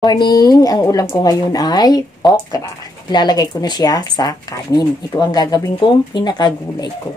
Morning, ang ulam ko ngayon ay okra. Ilalagay ko na siya sa kanin. Ito ang gagawin kong pinakagulay ko.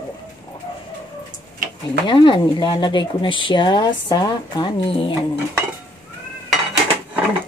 Ayan, ilalagay ko na siya sa kanin.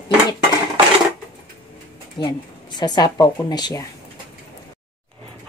Init. Ayan, sasapaw ko na siya.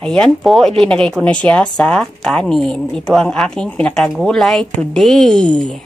Ayan po, ilinagay ko na siya sa kanin. Ito ang aking pinakagulay today.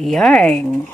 Ayan.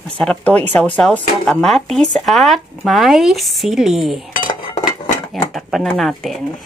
Masarap to isaw-saw sa kamatis at may sili. Yan, takpan na natin.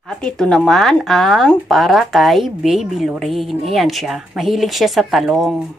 At ito naman ang para kay Baby Lorraine. Ayan siya. Mahilig siya sa talong.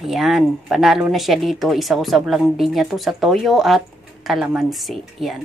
Ayan. Panalo na siya dito. Isaw-saw lang din niya to sa toyo at kalamansi. Ayan.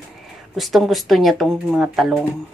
Gustong-gusto niya tong mga talong.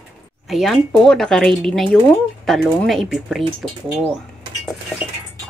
Ayan po. Naka-ready na yung talong na ipiprito ko.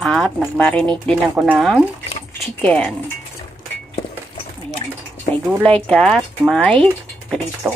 At nag-marinate din ako ng chicken. Ayan. May gulay at may prito.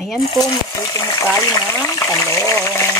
Ayan po, magprito na tayo ng talong.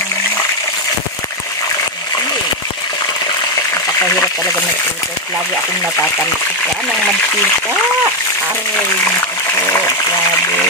Okay. Napakahirap talaga magprito. Lagi akong natatalsika ng mantika. Aray, ito. Grabe.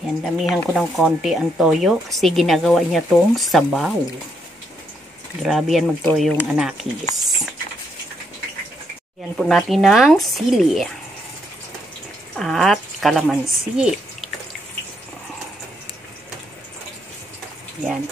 Ayan, damihan ko ng konti ang toyo kasi ginagawa niya tong sabaw. Grabe yan magtoyong anakis. Ayan po natin ng sili at kalamansi. Ayan.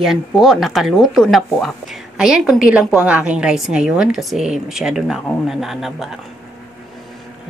Yan po, nakaluto na po ako. Ayan, kunti lang po ang aking rice ngayon kasi masyado na akong nananaba.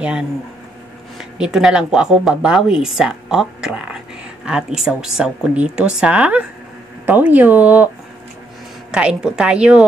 Yan. Dito na lang po ako babawi sa okra. At isaw-saw ko dito sa toyo. Kain po tayo.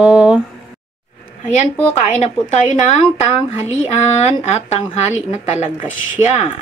Ayan po, kain na po tayo ng tanghalian. At tanghali na talaga siya.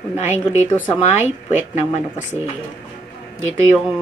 Unahin ko dito sa may puwet ng manok kasi dito yung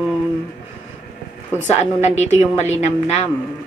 kung saan nandito yung malinamnam.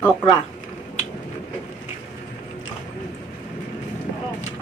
Okra.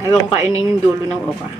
Ayaw kong kainin yung dulo ng okra.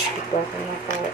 Ito ako na kain.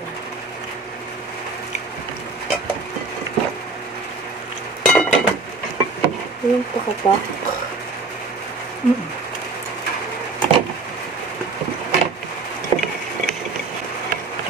Yung pakapak.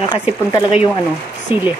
Kakasipon talaga yung sili.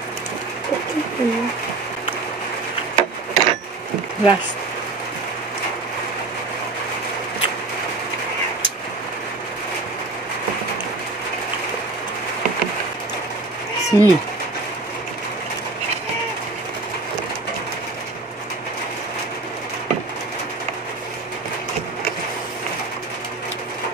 Last. Sili.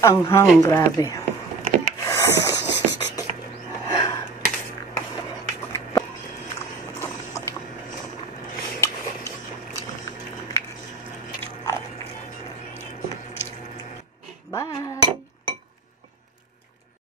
Anghang, grabe.